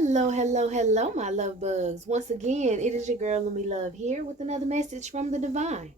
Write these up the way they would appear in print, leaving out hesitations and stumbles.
Hello, hello, hello, my love bugs. Once again, it is your girl, Lumi Love, here with another message from the divine.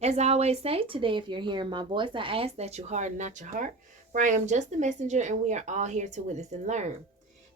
As I always say, today, if you're hearing my voice, I ask that you harden not your heart, for I am just a messenger and we are all here to witness and learn.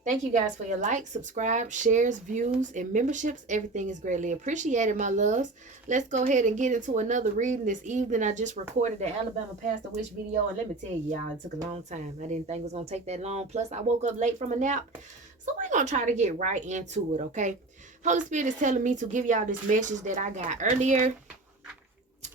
Thank you guys for your likes, subscribe, shares, views, and memberships. Everything is greatly appreciated, my loves. Let's go ahead and get into another reading this evening. I just recorded the Alabama Pastor Witch video, and let me tell you, y'all, it took a long time. I didn't think it was going to take that long. Plus, I woke up late from a nap. So we're going to try to get right into it, okay? Holy Spirit is telling me to give y'all this message that I got earlier.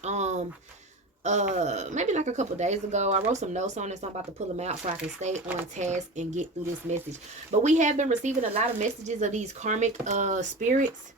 Um, maybe like a couple days ago. I wrote some notes on it, so I'm about to pull them out so I can stay on task and get through this message. But we have been receiving a lot of messages of these karmic spirits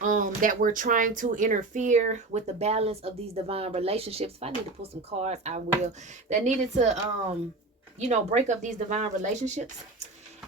that were trying to interfere with the balance of these divine relationships. If I need to pull some cards, I will. That needed to break up these divine relationships.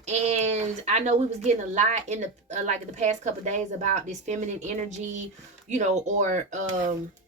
And I know we was getting a lot in the like in the past couple of days about this feminine energy, or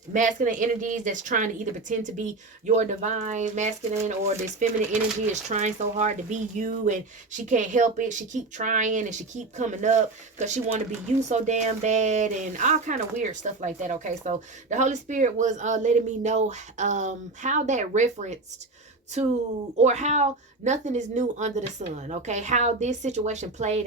masculine energies that's trying to either pretend to be your divine masculine, or this feminine energy is trying so hard to be you and she can't help it. She keep trying and she keep coming up because she want to be you so damn bad, and all kind of weird stuff like that. Okay, so the Holy Spirit was letting me know how that referenced to, or how nothing is new under the sun. Okay, how this situation played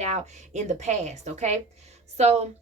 out in the past. Okay, so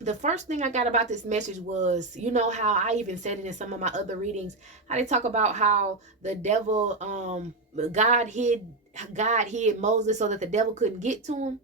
the first thing I got about this message was, how I even said it in some of my other readings, how they talk about how the devil, God hid Moses so that the devil couldn't get to him.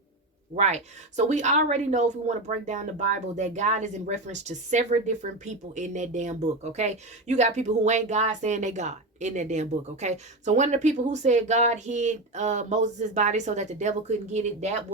Right. So we already know, if we want to break down the Bible, that God is in reference to several different people in that damn book. Okay. You got people who ain't God saying they God in that damn book. Okay. So one of the people who said God hid Moses' body so that the devil couldn't get it, uh,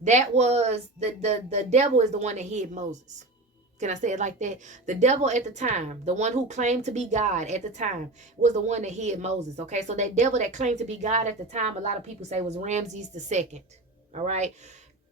that was the devil is the one that hid Moses. Can I say it like that? The devil at the time, the one who claimed to be God at the time, was the one that hid Moses. Okay, so that devil that claimed to be God at the time, a lot of people say was Ramses the second. All right,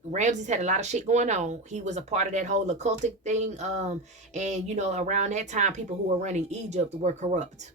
Ramses had a lot of shit going on. He was a part of that whole occultic thing. And around that time, people who were running Egypt were corrupt.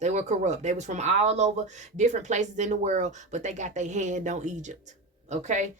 They were corrupt. They was from all over different places in the world, but they got their hand on Egypt. Okay.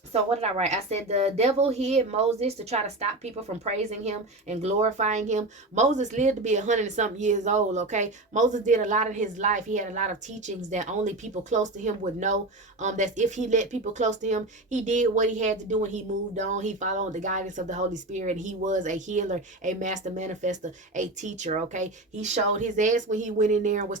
So what did I write? I said the devil hid Moses to try to stop people from praising him and glorifying him. Moses lived to be 100 and something years old, okay? Moses did a lot of his life. He had a lot of teachings that only people close to him would know. That's if he let people close to him. He did what he had to do and he moved on. He followed the guidance of the Holy Spirit. He was a healer, a master manifester, a teacher, okay? He showed his ass when he went in there and was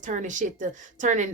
turning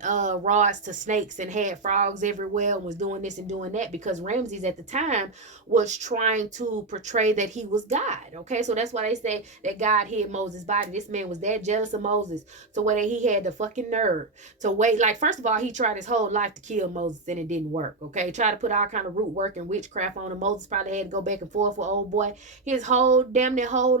rods to snakes and had frogs everywhere and was doing this and doing that, because Ramses at the time was trying to portray that he was God. Okay, so that's why they say that God hid Moses' body. This man was that jealous of Moses to where he had the fucking nerve to wait. Like, first of all, he tried his whole life to kill Moses and it didn't work. Okay, tried to put all kind of root work and witchcraft on him. Moses probably had to go back and forth with old boy his whole damn near whole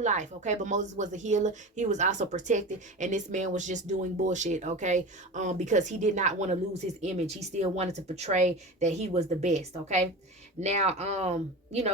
life. Okay, but Moses was a healer. He was also protected, and this man was just doing bullshit. Okay, because he did not want to lose his image. He still wanted to portray that he was the best. Okay. Now,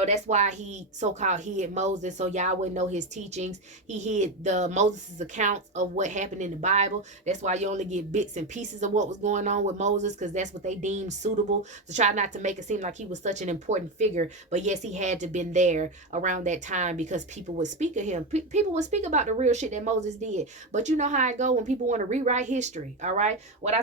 that's why he so-called hid Moses, so y'all wouldn't know his teachings. He hid the Moses' accounts of what happened in the Bible. That's why you only get bits and pieces of what was going on with Moses, because that's what they deemed suitable, to try not to make it seem like he was such an important figure. But yes, he had to been there around that time because people would speak of him. People would speak about the real shit that Moses did. But you know how it go when people want to rewrite history. All right, what I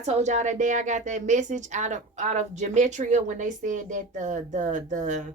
told y'all that day, I got that message out of Gematria when they said that the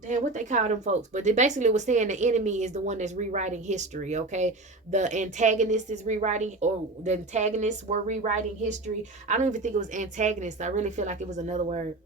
damn, what they call them folks, but they basically was saying the enemy is the one that's rewriting history. Okay, the antagonist is rewriting, or the antagonists were rewriting history. I don't even think it was antagonist. I really feel like it was another word.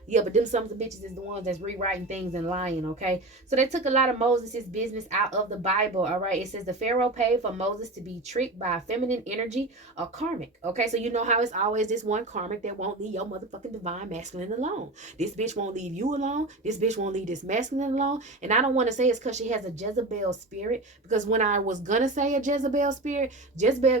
Yeah, but them sons of bitches is the ones that's rewriting things and lying, okay? So they took a lot of Moses' business out of the Bible, all right? It says the Pharaoh paid for Moses to be tricked by a feminine energy or karmic, okay? So you know how it's always this one karmic that won't leave your motherfucking divine masculine alone. This bitch won't leave you alone. This bitch won't leave this masculine alone. And I don't want to say it's because she has a Jezebel spirit, because when I was going to say a Jezebel spirit, Jezebel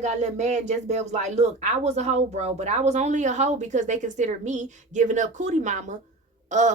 got a little mad. Jezebel was like, look, I was a hoe, bro, but I was only a hoe because they considered me giving up cootie mama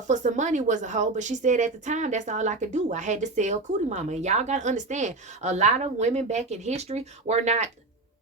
for some money was a hoe. But she said at the time that's all I could do. I had to sell cootie mama. And y'all gotta understand, a lot of women back in history were not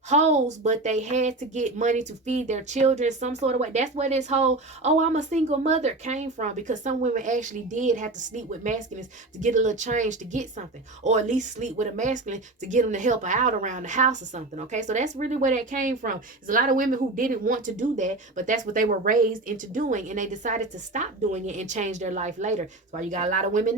hoes, but they had to get money to feed their children some sort of way. That's where this whole, oh, I'm a single mother came from, because some women actually did have to sleep with masculines to get a little change to get something, or at least sleep with a masculine to get them to help her out around the house or something. Okay, so that's really where that came from. There's a lot of women who didn't want to do that, but that's what they were raised into doing, and they decided to stop doing it and change their life later. That's why you got a lot of women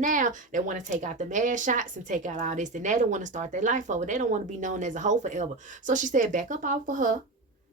now that want to take out the mad shots and take out all this and that, and want to start their life over. They don't want to be known as a hoe forever. So she said, back up off of her.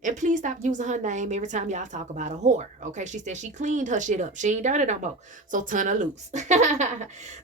And please stop using her name every time y'all talk about a whore. Okay, she said she cleaned her shit up. She ain't dirty no more. So turn her loose.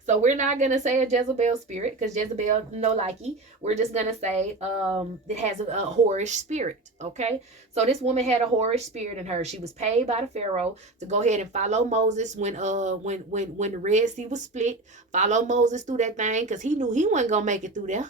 So we're not gonna say a Jezebel spirit, because Jezebel no likey. We're just gonna say it has a whorish spirit. Okay, so this woman had a whorish spirit in her. She was paid by the Pharaoh to go ahead and follow Moses when the Red Sea was split. Follow Moses through that thing, because he knew he wasn't gonna make it through there.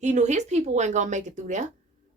He knew his people wasn't gonna make it through there.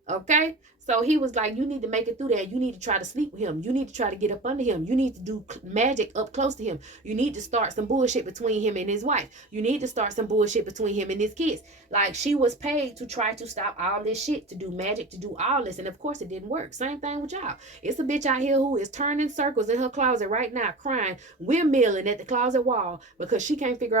Okay, so he was like, you need to make it through there. You need to try to sleep with him. You need to try to get up under him. You need to do magic up close to him. You need to start some bullshit between him and his wife. You need to start some bullshit between him and his kids. Like, she was paid to try to stop all this shit, to do magic, to do all this. And of course it didn't work. Same thing with y'all. It's a bitch out here who is turning circles in her closet right now, crying, windmilling at the closet wall, because she can't figure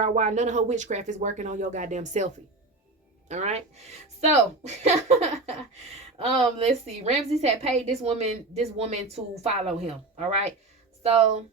out why none of her witchcraft is working on your goddamn selfie. All right, so let's see. Ramses had paid this woman to follow him. All right, so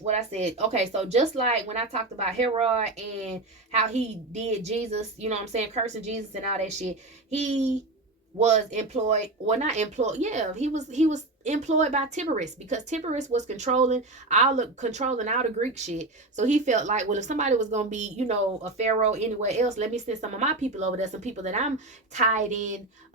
what I said, okay, so just like when I talked about Herod and how he did Jesus, you know what I'm saying, cursing Jesus and all that shit, he was employed, well, not employed, yeah, he was employed by Tiberius, because Tiberius was controlling all the Greek shit. So he felt like, well, if somebody was gonna be, you know, a pharaoh anywhere else, let me send some of my people over there, some people that I'm tied in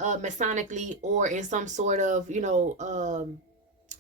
masonically, or in some sort of, you know,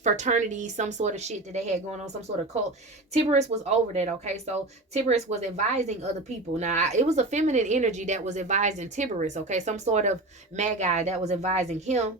fraternity, some sort of shit that they had going on, some sort of cult. Tiberius was over that. Okay, so Tiberius was advising other people. Now, it was a feminine energy that was advising Tiberius. Okay, some sort of magi that was advising him.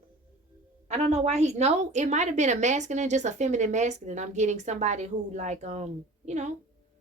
I don't know why no, it might have been a masculine, just a feminine masculine. I'm getting somebody who, like, you know,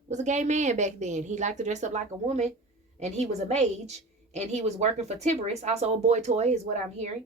was a gay man back then. He liked to dress up like a woman, and he was a mage, and he was working for Tiberius, also a boy toy is what I'm hearing.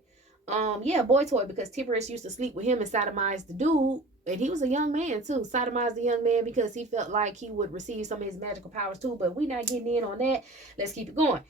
Yeah, boy toy, because Tiberius used to sleep with him and sodomize the dude, and he was a young man too. Sodomized the young man because he felt like he would receive some of his magical powers too, but we're not getting in on that. Let's keep it going.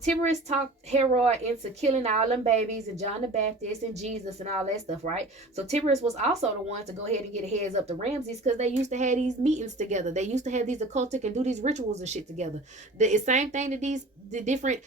Tiberius talked Herod into killing all them babies, and John the Baptist and Jesus and all that stuff, right? So Tiberius was also the one to go ahead and get a heads up to Ramses, because they used to have these meetings together. They used to have these occultic and do these rituals and shit together. The same thing that the different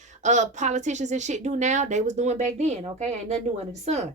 politicians and shit do now, they was doing back then. Okay, ain't nothing new under the sun.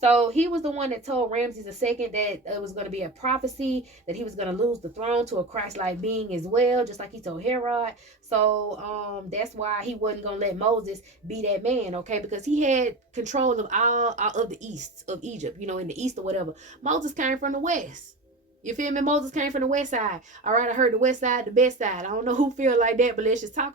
So he was the one that told Ramses II that it was going to be a prophecy, that he was going to lose the throne to a Christ-like being as well, just like he told Herod. So that's why he wasn't going to let Moses be that man, okay? Because he had control of all of the east of Egypt, you know, in the east or whatever. Moses came from the west. You feel me? Moses came from the west side. All right, I heard the west side, the best side. I don't know who feel like that, but let's just talk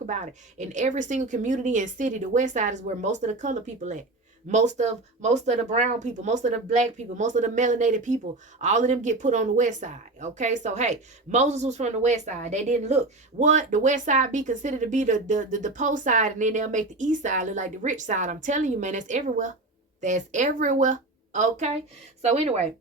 about it. In every single community and city, the west side is where most of the colored people at. Most of the brown people, most of the black people, most of the melanated people, all of them get put on the west side. Okay, so hey, Moses was from the west side. They didn't look what the west side be considered to be the poor side, and then they'll make the east side look like the rich side. I'm telling you, man, that's everywhere. That's everywhere. Okay, so anyway,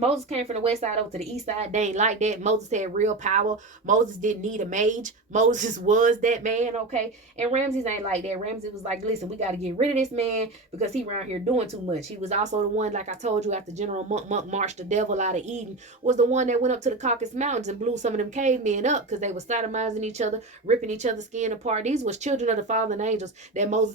Moses came from the west side over to the east side. They ain't like that. Moses had real power. Moses didn't need a mage. Moses was that man, okay? And Ramses ain't like that. Ramses was like, listen, we got to get rid of this man because he around here doing too much. He was also the one, like I told you, after General Monk marched the devil out of Eden, was the one that went up to the Caucasus Mountains and blew some of them cavemen up because they were sodomizing each other, ripping each other's skin apart. These was children of the fallen angels that Moses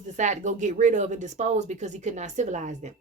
decided to go get rid of and dispose because he could not civilize them.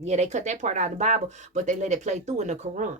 Yeah, they cut that part out of the Bible, but they let it play through in the Quran.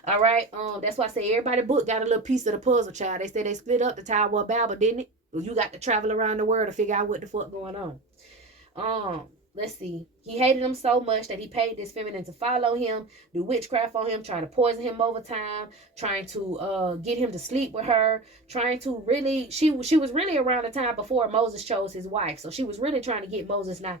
All right. That's why I say everybody book got a little piece of the puzzle, child. They said they split up the Tower of Babel, didn't it? Well, you got to travel around the world to figure out what the fuck going on. Let's see. He hated him so much that he paid this feminine to follow him, do witchcraft on him, trying to poison him over time, trying to get him to sleep with her, trying to really, she was really around the time before Moses chose his wife. So she was really trying to get Moses not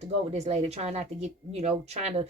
to go with this lady, trying not to get, you know, trying to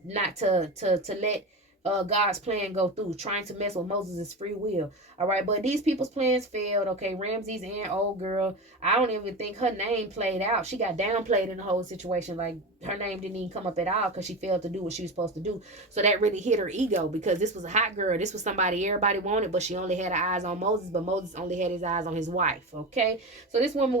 not to let God's plan go through, trying to mess with Moses' free will. All right, but these people's plans failed. Okay, Ramses and old girl, I don't even think her name played out. She got downplayed in the whole situation. Like, her name didn't even come up at all because she failed to do what she was supposed to do. So that really hit her ego, because this was a hot girl. This was somebody everybody wanted, but she only had her eyes on Moses, but Moses only had his eyes on his wife. Okay, so this woman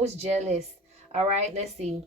was jealous. All right, let's see.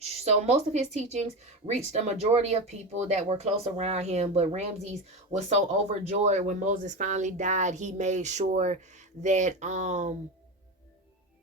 So most of his teachings reached a majority of people that were close around him, but Ramses was so overjoyed when Moses finally died, he made sure that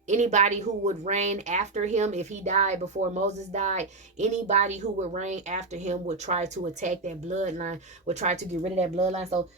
anybody who would reign after him, if he died before Moses died, anybody who would reign after him would try to attack that bloodline, would try to get rid of that bloodline. So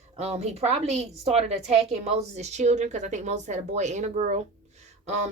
he probably started attacking Moses' children, because I think Moses had a boy and a girl.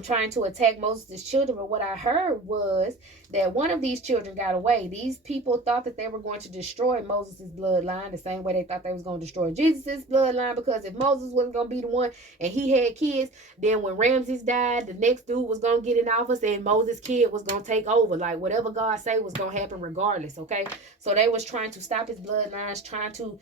Trying to attack Moses' children. But what I heard was that one of these children got away. These people thought that they were going to destroy Moses' bloodline the same way they thought they was going to destroy Jesus' bloodline, because if Moses wasn't going to be the one and he had kids, then when Ramses died, the next dude was going to get in office and Moses' kid was going to take over. Like, whatever God say was going to happen regardless, okay? So they was trying to stop his bloodlines, trying to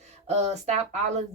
stop all of,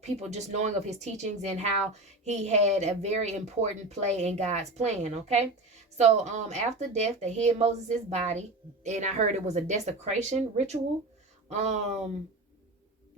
people just knowing of his teachings and how he had a very important play in God's plan, okay? So after death, they hid Moses' body, and I heard it was a desecration ritual.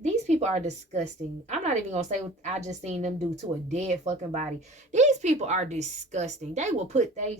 These people are disgusting. I'm not even gonna say what I just seen them do to a dead fucking body. These people are disgusting. They will put they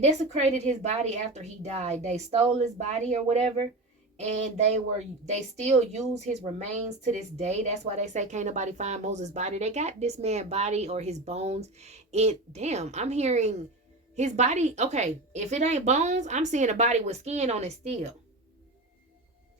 desecrated his body after he died. They stole his body or whatever, and they still use his remains to this day. That's why they say can't nobody find Moses' body. They got this man's body or his bones. I'm hearing his body. Okay, if it ain't bones, I'm seeing a body with skin on it still,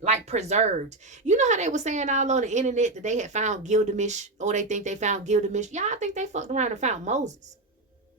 like preserved. You know how they were saying all on the internet that they had found Gilgamesh, or they think they found Gilgamesh? Y'all think they fucked around and found Moses.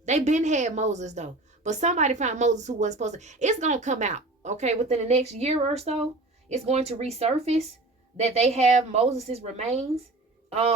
They been had Moses though, but somebody found Moses who wasn't supposed to. It's gonna come out, okay, within the next year or so. It's going to resurface that they have Moses' remains,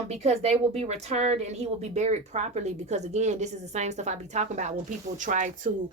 because they will be returned and he will be buried properly. Because again, this is the same stuff I be talking about when people try to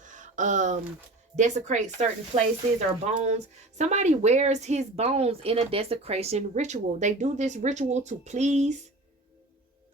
desecrate certain places or bones. Somebody wears his bones in a desecration ritual. They do this ritual to please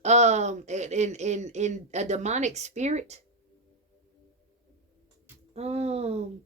in a demonic spirit. And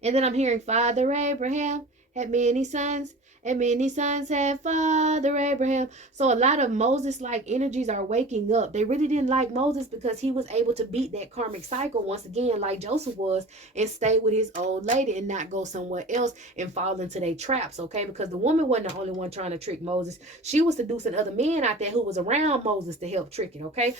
then I'm hearing Father Abraham had many sons, and many sons had Father Abraham. So a lot of Moses-like energies are waking up. They really didn't like Moses because he was able to beat that karmic cycle once again, like Joseph was, and stay with his old lady and not go somewhere else and fall into their traps, okay? Because the woman wasn't the only one trying to trick Moses. She was seducing other men out there who was around Moses to help trick it, okay?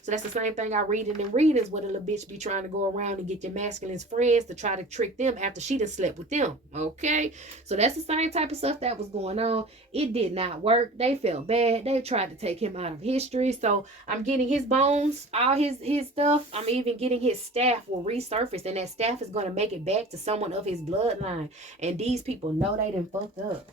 So that's the same thing I read in readings, where the little bitch be trying to go around and get your masculine's friends to try to trick them after she done slept with them, okay? So that's the same type of stuff that was going on. It did not work. They felt bad. They tried to take him out of history. So I'm getting his bones, all his stuff. I'm even getting his staff will resurface, and that staff is going to make it back to someone of his bloodline. And these people know they done fucked up.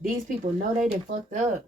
These people know they done fucked up.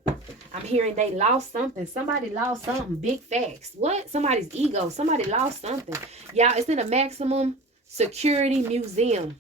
I'm hearing they lost something. Somebody lost something. Big facts. What? Somebody's ego. Somebody lost something. Y'all, it's in a maximum security museum.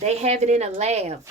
They have it in a lab.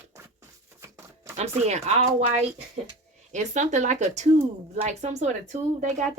I'm seeing all white and something like a tube, like some sort of tube. They got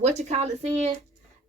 what you call it in.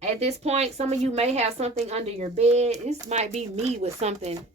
At this point, some of you may have something under your bed. This might be me with something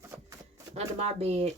under my bed.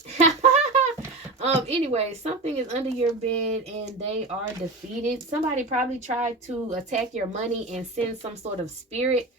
Anyway, something is under your bed and they are defeated. Somebody probably tried to attack your money and send some sort of spirit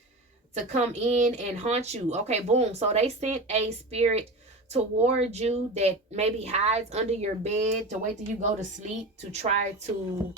to come in and haunt you. Okay, boom. So they sent a spirit towards you that maybe hides under your bed to wait till you go to sleep to try to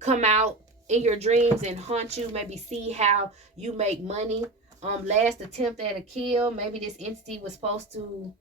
come out in your dreams and haunt you, maybe see how you make money. Last attempt at a kill. Maybe this entity was supposed to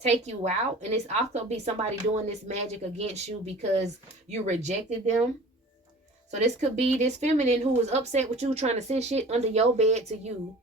take you out, and it's also be somebody doing this magic against you because you rejected them. So this could be this feminine who was upset with you, trying to send shit under your bed to you,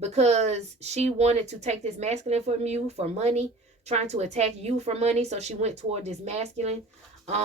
because she wanted to take this masculine from you for money, trying to attack you for money. So she went toward this masculine.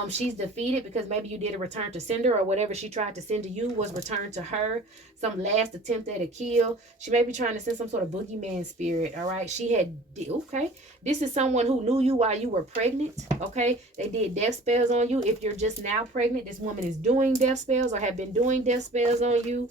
She's defeated because maybe you did a return to sender, or whatever she tried to send to you was returned to her. Some last attempt at a kill. She may be trying to send some sort of boogeyman spirit. All right. She had, okay. This is someone who knew you while you were pregnant. Okay. They did death spells on you. If you're just now pregnant, this woman is doing death spells or have been doing death spells on you.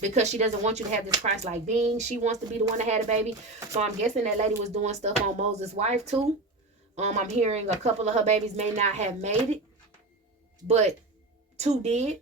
Because she doesn't want you to have this Christ-like being. She wants to be the one that had a baby. So I'm guessing that lady was doing stuff on Moses' wife too. I'm hearing a couple of her babies may not have made it, but 2 did.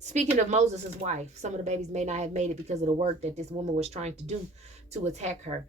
Speaking of Moses' wife, some of the babies may not have made it because of the work that this woman was trying to do to attack her.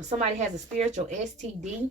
Somebody has a spiritual STD.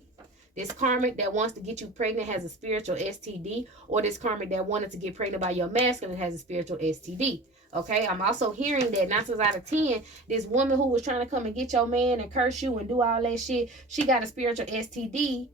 This karmic that wants to get you pregnant has a spiritual STD, or this karmic that wanted to get pregnant by your masculine has a spiritual STD. Okay, I'm also hearing that 9 times out of 10, this woman who was trying to come and get your man and curse you and do all that shit, she got a spiritual STD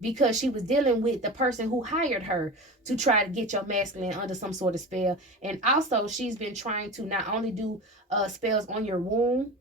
because she was dealing with the person who hired her to try to get your masculine under some sort of spell. And also, she's been trying to not only do spells on your womb,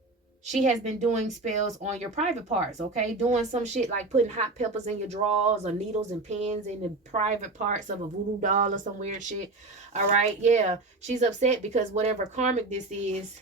she has been doing spells on your private parts, okay? Doing some shit like putting hot peppers in your drawers or needles and pins in the private parts of a voodoo doll or some weird shit. All right, yeah. She's upset because whatever karmic this is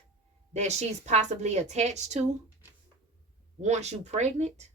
that she's possibly attached to wants you pregnant.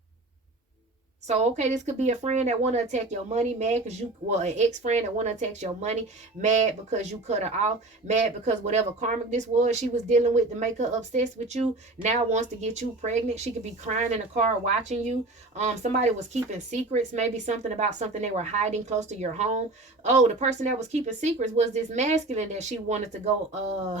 So, okay, this could be a friend that want to attack your money, mad because you, well, an ex-friend that want to attack your money, mad because you cut her off, mad because whatever karmic this was she was dealing with to make her obsessed with you, now wants to get you pregnant. She could be crying in the car watching you. Somebody was keeping secrets, maybe something about something they were hiding close to your home. Oh, the person that was keeping secrets was this masculine that she wanted to go,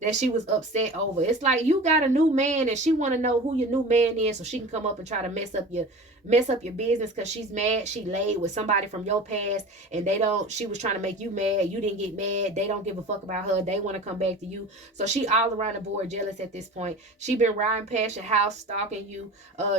that she was upset over. It's like you got a new man and she want to know who your new man is so she can come up and try to mess up your business because she's mad she laid with somebody from your past and she was trying to make you mad. You didn't get mad. They don't give a fuck about her. They want to come back to you. So she all around the board jealous at this point. She been riding past your house, stalking you,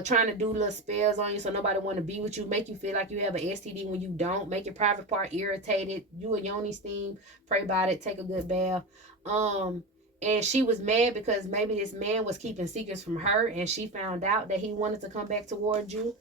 trying to do little spells on you so nobody want to be with you, make you feel like you have an STD when you don't, make your private part irritated, you a yoni steam, pray about it, take a good bath. And she was mad because maybe this man was keeping secrets from her and she found out that he wanted to come back towards you.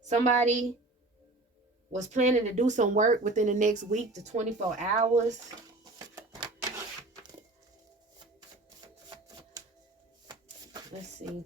Somebody was planning to do some work within the next week to 24 hours. Let's see.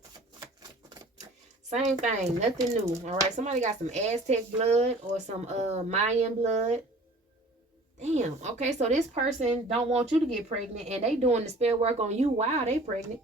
Same thing, nothing new. All right, somebody got some Aztec blood or some Mayan blood. Damn. Okay, so this person don't want you to get pregnant and they doing the spell work on you while they pregnant.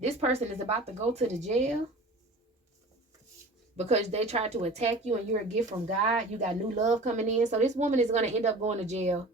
This person is about to go to the jail because they tried to attack you and you're a gift from God. You got new love coming in. So this woman is going to end up going to jail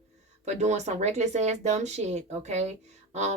for doing some reckless ass dumb shit, okay?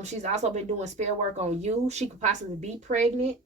She's also been doing spell work on you. She could possibly be pregnant.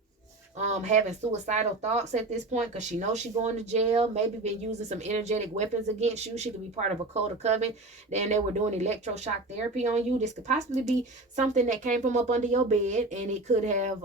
Having suicidal thoughts at this point because she knows she's going to jail. Maybe been using some energetic weapons against you. She could be part of a code of coven. Then they were doing electroshock therapy on you. This could possibly be something that came from up under your bed, and it could have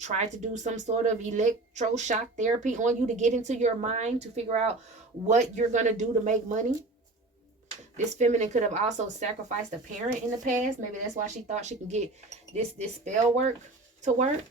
tried to do some sort of electroshock therapy on you to get into your mind to figure out what you're going to do to make money. This feminine could have also sacrificed a parent in the past. Maybe that's why she thought she could get this spell work to work.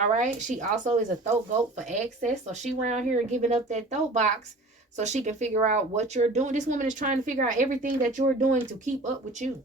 All right. She also is a throat goat for access. So she around here giving up that throat box so she can figure out what you're doing. This woman is trying to figure out everything that you're doing to keep up with you.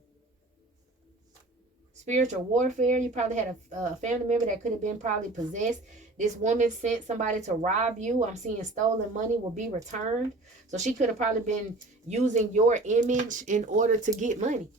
Spiritual warfare. You probably had a family member that could have been probably possessed. This woman sent somebody to rob you. I'm seeing stolen money will be returned. So she could have probably been using your image in order to get money.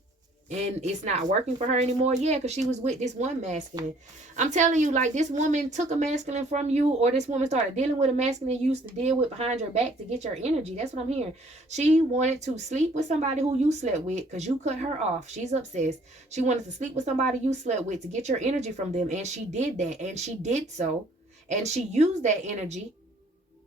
And it's not working for her anymore. Yeah, because she was with this one masculine. I'm telling you, like, this woman took a masculine from you, or this woman started dealing with a masculine you used to deal with behind your back to get your energy. That's what I'm hearing. She wanted to sleep with somebody who you slept with because you cut her off. She's obsessed. She wanted to sleep with somebody you slept with to get your energy from them. And she did that. And she did so. And she used that energy.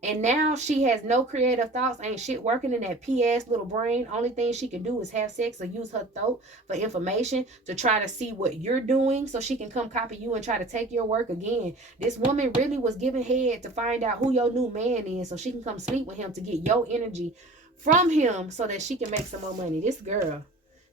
And now she has no creative thoughts, ain't shit working in that PS little brain. Only thing she can do is have sex or use her throat for information to try to see what you're doing so she can come copy you and try to take your work again. This woman really was giving head to find out who your new man is so she can come sleep with him to get your energy from him so that she can make some more money. This girl,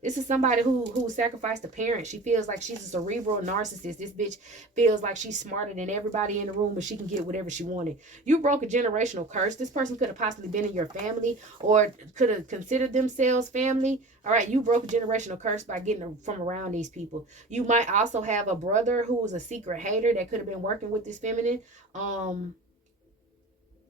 This is somebody who sacrificed a parent. She feels like she's a cerebral narcissist. This bitch feels like she's smarter than everybody in the room, but she can get whatever she wanted. You broke a generational curse. This person could have possibly been in your family or could have considered themselves family. All right, you broke a generational curse by getting from around these people. You might also have a brother who was a secret hater that could have been working with this feminine.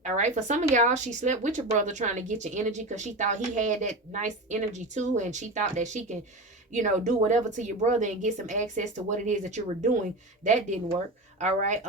All right, for some of y'all, she slept with your brother trying to get your energy because she thought he had that nice energy too, and she thought that she can, do whatever to your brother and get some access to what it is that you were doing. That didn't work. All right.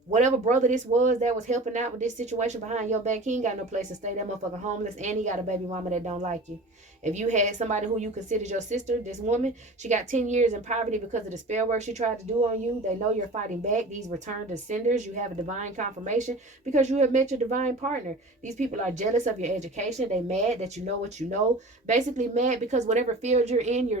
Whatever brother this was that was helping out with this situation behind your back, he ain't got no place to stay. That motherfucker homeless, and he got a baby mama that don't like you. If you had somebody who you considered your sister, this woman, she got 10 years in poverty because of the spell work she tried to do on you. They know you're fighting back. These return to senders. You have a divine confirmation because you have met your divine partner. These people are jealous of your education. They mad that you know what you know. Basically mad because whatever field you're in, you're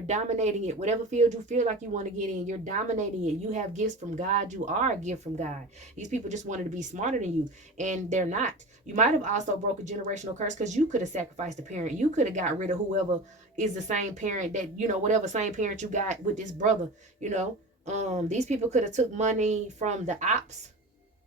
dominating it. Whatever field you feel like you want to get in, you're dominating it. You have gifts from God. You are a gift from God. These people just wanted to be smarter than you, and they're not. You might have also broke a generational curse because you could have sacrificed a parent. You could have got rid of whoever is the same parent that, whatever same parent you got with this brother, These people could have took money from the ops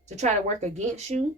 to try to work against you.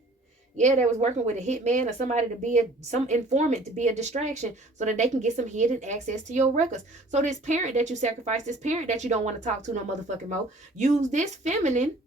Yeah, they was working with a hitman or somebody to be some informant to be a distraction so that they can get some hidden access to your records. So this parent that you sacrificed, this parent that you don't want to talk to no motherfucking more, use this feminine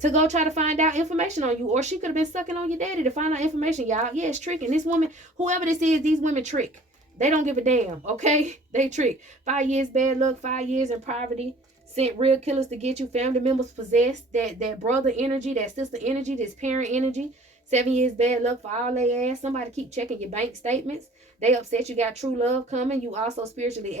to go try to find out information on you. Or she could have been sucking on your daddy to find out information, y'all. Yeah, it's tricking. This woman, whoever this is, these women trick. They don't give a damn, okay? They trick. 5 years bad luck, 5 years in poverty. Sent real killers to get you. Family members possessed. That brother energy, that sister energy, this parent energy. 7 years bad luck for all they ass. Somebody keep checking your bank statements. They upset you got true love coming. You also spiritually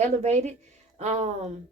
elevated. And,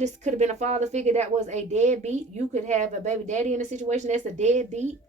this could have been a father figure that was a deadbeat. You could have a baby daddy in a situation that's a deadbeat.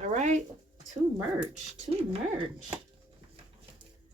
All right. Too much.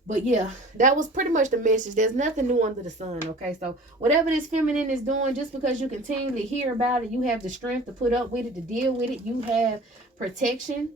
But yeah, that was pretty much the message. There's nothing new under the sun, okay? So whatever this feminine is doing, just because you continually hear about it, you have the strength to put up with it, to deal with it. You have protection.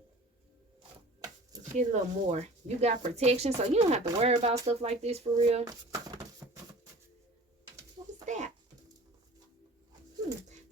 Let's get a little more. You got protection, so you don't have to worry about stuff like this for real. That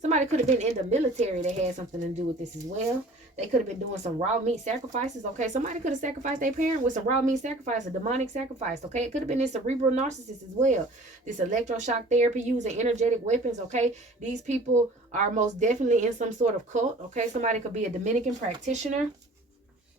somebody could have been in the military that had something to do with this as well. They could have been doing some raw meat sacrifices. Okay, somebody could have sacrificed their parent with some raw meat sacrifice, a demonic sacrifice. Okay, it could have been this cerebral narcissist as well. This electroshock therapy using energetic weapons. Okay, these people are most definitely in some sort of cult. Okay, somebody could be a Dominican practitioner.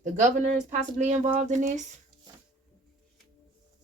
The governor is possibly involved in this.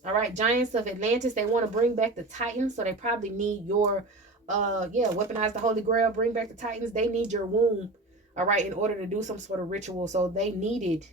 All right, giants of Atlantis, they want to bring back the Titans, so they probably need your, weaponize the Holy Grail, bring back the Titans. They need your womb, all right, in order to do some sort of ritual. So they needed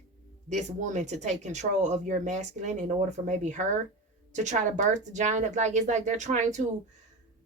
this woman to take control of your masculine in order for maybe her to try to birth the giant. It's like they're trying to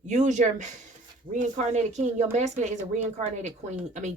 use your reincarnated king. Your masculine is a reincarnated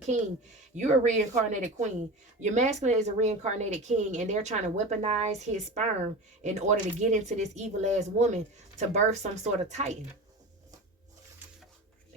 king. You're a reincarnated queen. Your masculine is a reincarnated king, and they're trying to weaponize his sperm in order to get into this evil ass woman to birth some sort of titan.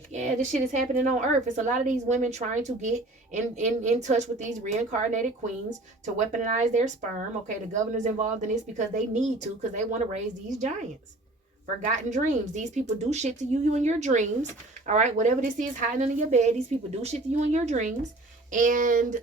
Yeah, this shit is happening on Earth. It's a lot of these women trying to get in touch with these reincarnated queens to weaponize their sperm. Okay, the governor's involved in this because they need to, because they want to raise these giants. Forgotten dreams. These people do shit to you in your dreams. All right, whatever this is hiding under your bed, these people do shit to you in your dreams. And,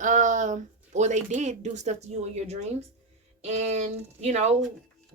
or they did do stuff to you in your dreams. And,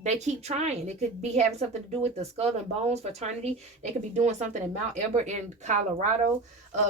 they keep trying. It could be having something to do with the Skull and Bones fraternity. They could be doing something in Mount Ebert in Colorado,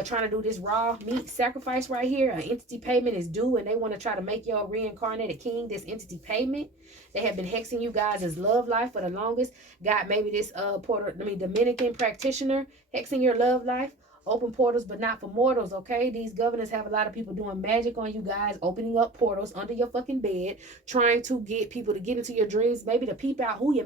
trying to do this raw meat sacrifice right here. An entity payment is due, and they want to try to make your reincarnated king this entity payment. They have been hexing you guys' love life for the longest. Got maybe this Dominican practitioner hexing your love life. Open portals, but not for mortals, okay? These governors have a lot of people doing magic on you guys, opening up portals under your fucking bed, trying to get people to get into your dreams, maybe to peep out who your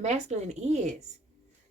masculine is.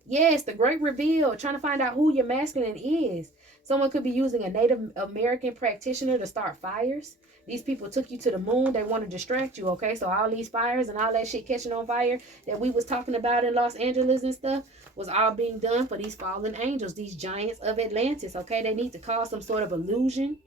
Yes, the great reveal, trying to find out who your masculine is. Someone could be using a Native American practitioner to start fires. These people took you to the moon. They want to distract you, okay? So all these fires and all that shit catching on fire that we was talking about in Los Angeles and stuff was all being done for these fallen angels, these giants of Atlantis, okay? They need to cause some sort of illusion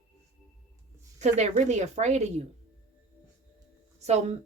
because they're really afraid of you. So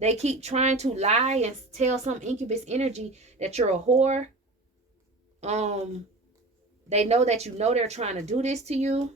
They keep trying to lie and tell some incubus energy that you're a whore. They know that they're trying to do this to you.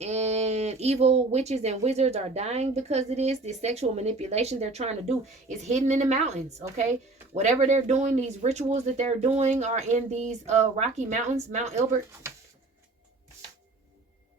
And evil witches and wizards are dying because of this. This sexual manipulation they're trying to do is hidden in the mountains, okay? Whatever they're doing, these rituals that they're doing are in these Rocky Mountains, Mount Elbert,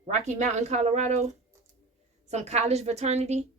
Rocky Mountain, Colorado. Some college fraternity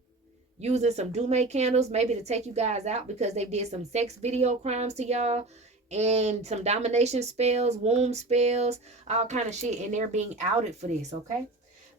using some Dume candles maybe to take you guys out because they did some sex video crimes to y'all, and some domination spells, womb spells, all kind of shit, and they're being outed for this, okay?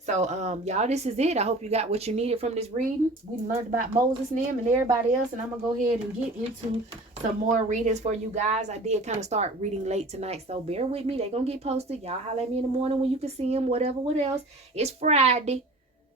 So, y'all, this is it. I hope you got what you needed from this reading. We learned about Moses and them and everybody else, and I'm going to go ahead and get into some more readings for you guys. I did kind of start reading late tonight, so bear with me. They're going to get posted. Y'all holler at me in the morning when you can see them, whatever, what else. It's Friday.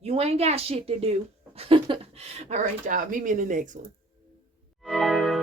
You ain't got shit to do. All right, y'all. Meet me in the next one.